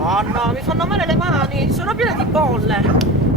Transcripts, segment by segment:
Oh no, mi fanno male le mani, sono piene di bolle.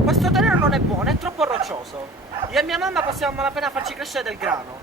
Questo terreno non è buono, è troppo roccioso. Io e mia mamma possiamo malapena farci crescere del grano.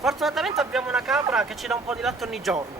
Fortunatamente abbiamo una capra che ci dà un po' di latte ogni giorno.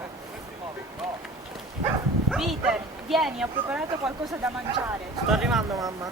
Peter, vieni, ho preparato qualcosa da mangiare. Sto arrivando, mamma.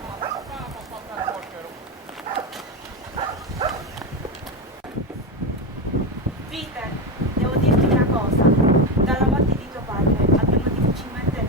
Peter, devo dirti una cosa. Dalla parte di tuo padre abbiamo difficilmente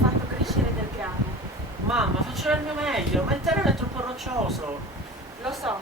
fatto crescere del grano. Mamma, faccio il mio meglio, ma il terreno è troppo roccioso. Lo so,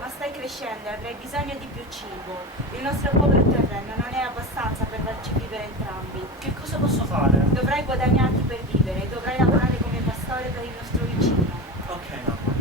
ma stai crescendo e avrai bisogno di più cibo. Il nostro povero terreno non è abbastanza per farci vivere entrambi. Che cosa posso fare? Dovrai guadagnarti per vivere e dovrai lavorare come pastore per il nostro vicino. Ok, mamma.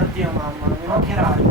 Addio mamma, mi mancherai.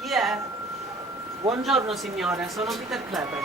Chi è? Buongiorno signore, sono Peter Klepek.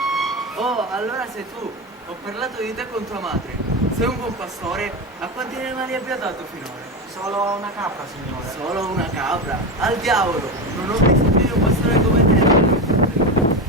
Oh, allora sei tu. Ho parlato di te con tua madre. Sei un buon pastore? A quanti animali abbia dato finora? Solo una capra, signore. Solo una capra? Al diavolo! Non ho bisogno di un pastore come te.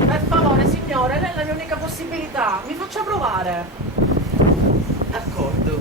Per favore, signore, lei è la mia unica possibilità. Mi faccia provare. D'accordo.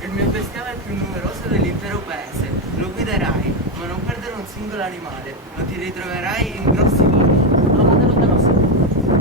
Il mio bestiame è più numeroso dell'intero paese. Lo guiderai, ma non perdere un singolo animale. Lo ti ritroverai in grossi guai. No, la devo sì.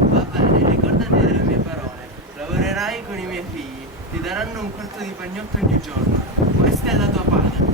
Va bene, ricordati delle mie parole. Lavorerai con i miei figli. Ti daranno un quarto di pagnotto ogni giorno. Questa è la tua paga.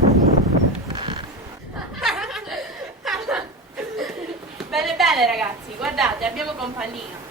Bene bene ragazzi, guardate, abbiamo compagnia.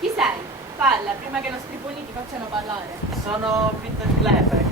Chi sei? Parla, prima che i nostri pugni ti facciano parlare. Sono Peter Klepek.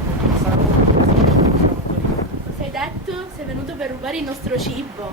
Sei detto? Sei venuto per rubare il nostro cibo.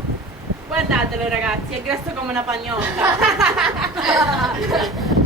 Guardatelo ragazzi, è grasso come una pagnotta.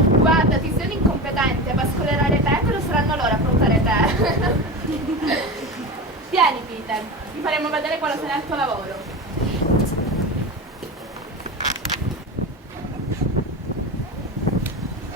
Guarda, ti sei un incompetente, pascolerai le pecore o saranno loro a portare te? Vieni Peter, ti faremo vedere quale sarà il tuo lavoro.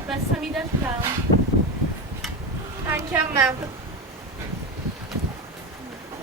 Passami del tè. Anche a me.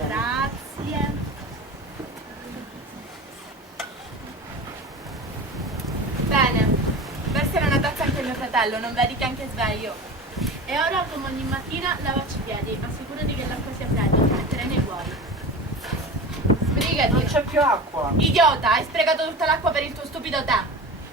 Grazie. Bene, versare una tazza anche a mio fratello, non vedi che è anche sveglio. E ora, come ogni mattina, lavaci i piedi, assicurati che l'acqua sia fredda, ti metterai nei guai. Sbrigati. Non c'è più acqua. Idiota, hai sprecato tutta l'acqua per il tuo stupido tè.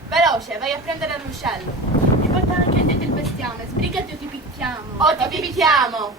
Veloce, vai a prendere il ruscello. Mi porta anche il bestiame, sbrigati o ti picchiamo. O ti picchiamo.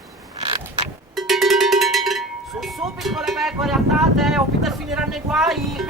Su, piccole pecore, andate, o Peter finirà nei guai.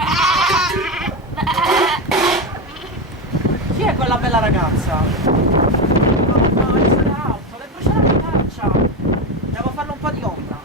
Chi è quella bella ragazza? No, essere alto, le brucerà la faccia. Devo farle un po' di ombra.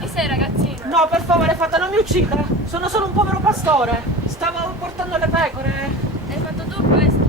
Chi sei ragazzino? No, per favore, fate, non mi uccidere. Sono solo un povero pastore. Stavo portando le pecore. Hai fatto tu questo?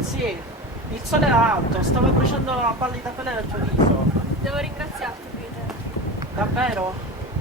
Sì, il sole era alto, stavo bruciando la pallida pelle del tuo viso. Devo ringraziarti, Peter. Davvero?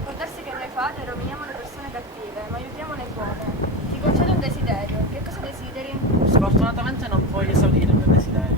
Può darsi che noi padri roviniamo le persone cattive, ma aiutiamo le buone. Ti concedo un desiderio. Che cosa desideri? Sfortunatamente non puoi esaudire il mio desiderio.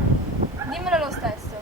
Dimmelo lo stesso.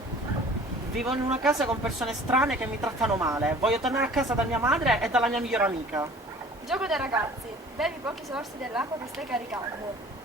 Vivo in una casa con persone strane che mi trattano male. Voglio tornare a casa da mia madre e dalla mia migliore amica. Gioco dei ragazzi. Bevi pochi sorsi dell'acqua che stai caricando.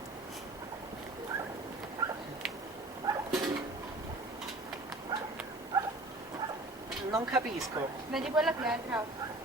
Non capisco. Vedi quella pietra?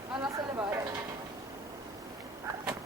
Valla a sollevare.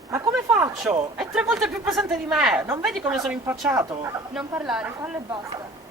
Ma come faccio? È 3 volte più pesante di me. Non vedi come sono impacciato? Non parlare, fallo e basta.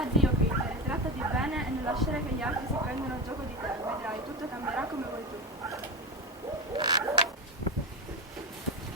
Addio Peter, trattati bene e non lasciare che gli altri si prendano gioco di te. Vedrai, tutto cambierà come vuoi tu.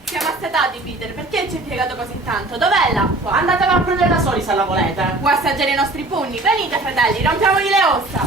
Siamo assetati, Peter, perché ci hai piegato così tanto? Dov'è l'acqua? Andatela a prendere da soli se la volete. Vuoi assaggiare i nostri pugni? Venite, fratelli, rompiamogli le ossa!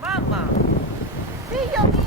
Mamma! Figlio mio!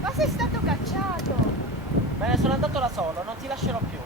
Ma sei stato cacciato! Me ne sono andato da solo, non ti lascerò più.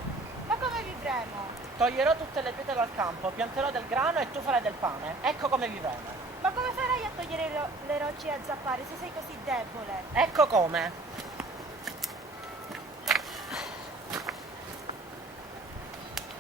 Ma come vivremo? Toglierò tutte le pietre dal campo, pianterò del grano e tu farai del pane. Ecco come vivremo. Ma come farai a togliere le rocce e a zappare se sei così debole? Ecco come.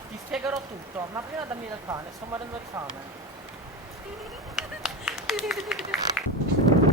Ti spiegherò tutto, ma prima dammi del pane, sto morendo di fame.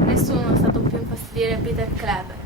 Nessuno è stato più infastidire Peter Klepek.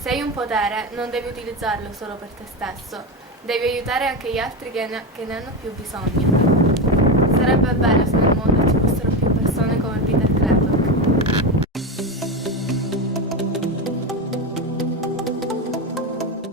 Se hai un potere, non devi utilizzarlo solo per te stesso, devi aiutare anche gli altri che ne hanno più bisogno. Sarebbe bello se nel mondo ci fossero più persone come Peter Klepek.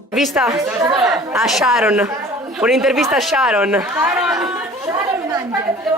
Vista a Sharon, un'intervista a Sharon.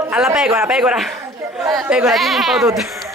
Alla pecora, dimmi un po' tutto.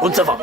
Non si fa.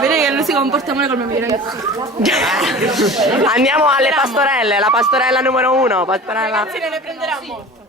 Vedi che lui si comporta male col mio amico. Andiamo alle pastorelle, la pastorella numero 1, pastorella. Se ne prenderà molto.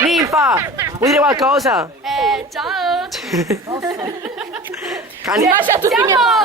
Ninfa, vuoi dire qualcosa? Ciao! Cani. a tutti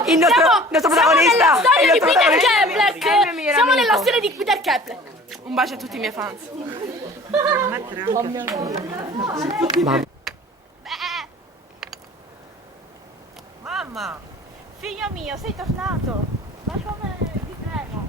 Il nostro protagonista! Storia il di nostro Peter protagonista. Klepek! Siamo nella storia di Peter Klepek! Un bacio a tutti i miei fans. Mamma! Figlio mio, sei tornato! Ma come vivremo?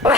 Ma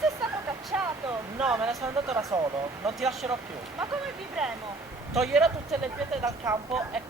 sei stato cacciato! No, me ne sono andato da solo, non ti lascerò più. Ma come vivremo? Toglierò tutte le pietre dal campo e...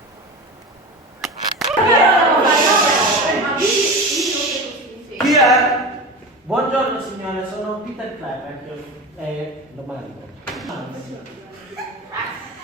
Chi è? Buongiorno signore, sono Peter Klepek e... non me la ricordo.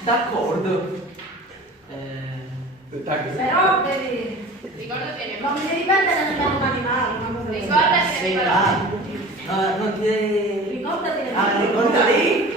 D'accordo. Non ti devi... Ricordati. Ricordati?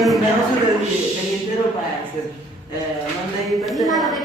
Numeroso dell'intero paese. Non devi perdere...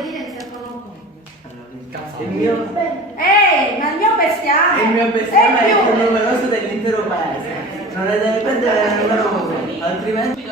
Il mio... Ma il mio bestiame! Il mio bestiame è il più numeroso dell'intero paese. Non ne deve perdere il numero uno, altrimenti...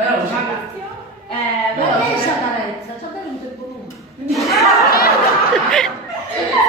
Riesce a Carezza, ci ha tenuto il volume.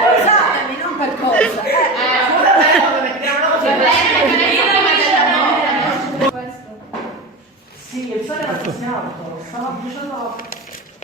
Scusatemi, non per cosa. Sì, il sole era così alto, stava bruciando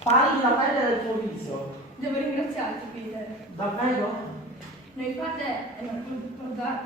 la pelle del tuo viso. Devo ringraziarti, Peter. Davvero? Noi fate,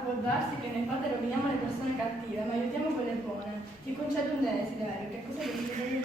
può darsi che noi fate roviniamo le persone cattive, ma aiutiamo quelle buone. Ti concedo un desiderio, che cosa desideri?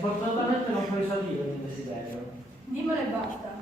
Fortunatamente non puoi esaudire il mio desiderio. Dimmelo e basta.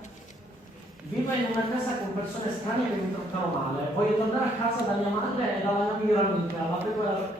Vivo in una casa con persone strane che mi trattano male. Voglio tornare a casa da mia madre e dalla mia migliore amica, la pecora...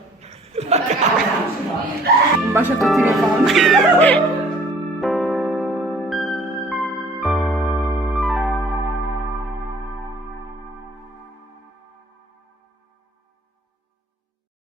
Un bacio a tutti i miei fan.